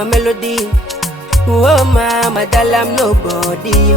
mama Mélodie. Oh mama, dalam nobody.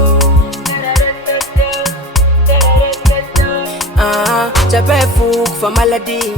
Chape fuk for malady.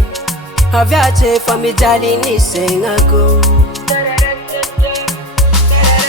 Haviache for me jali ni sengako.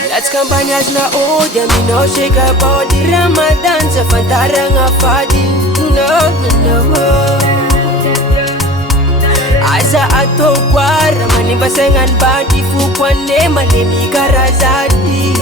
Let's campagnas na odia, me no shake her body. Ramadan sa fantara nga fadi. No, no, no. Asa ato kwa ramani basengan badi. Fukwan ne malemi karazadi.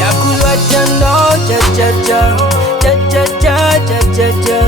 Yakulwa jano, ja ja ja. Ja ja ja, ja ja ja.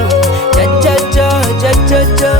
Ja ja ja, ja ja ja.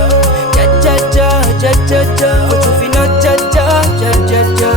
Ja ja ja, ja ja ja. Ochufino ja ja, ja ja ja.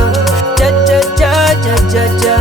Ja ja ja, ja ja ja.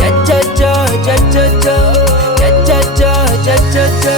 Ja ja ja, ja ja ja. Ja ja ja, ja ja ja.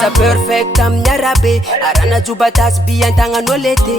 Sa perfect am nyarabe. Arana juba tasbi antanga nolete.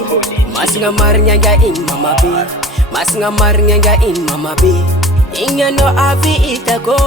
Mas ngamar nyanga in mama be. Mas ngamar nyanga in mama be. Inya no avi itako.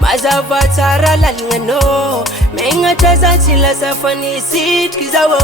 Mazava tsara lalinga no. Menga chaza chila safani sit kizawo.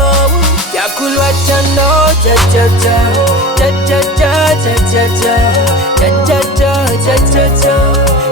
Yakulwa chano ja ja ja. Ja ja ja, ja ja ja. Ja ja ja, ja ja ja.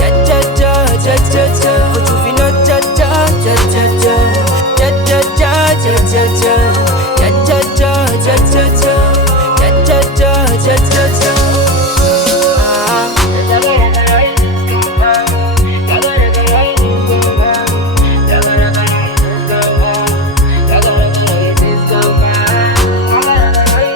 Ja ja ja, ja ja ja.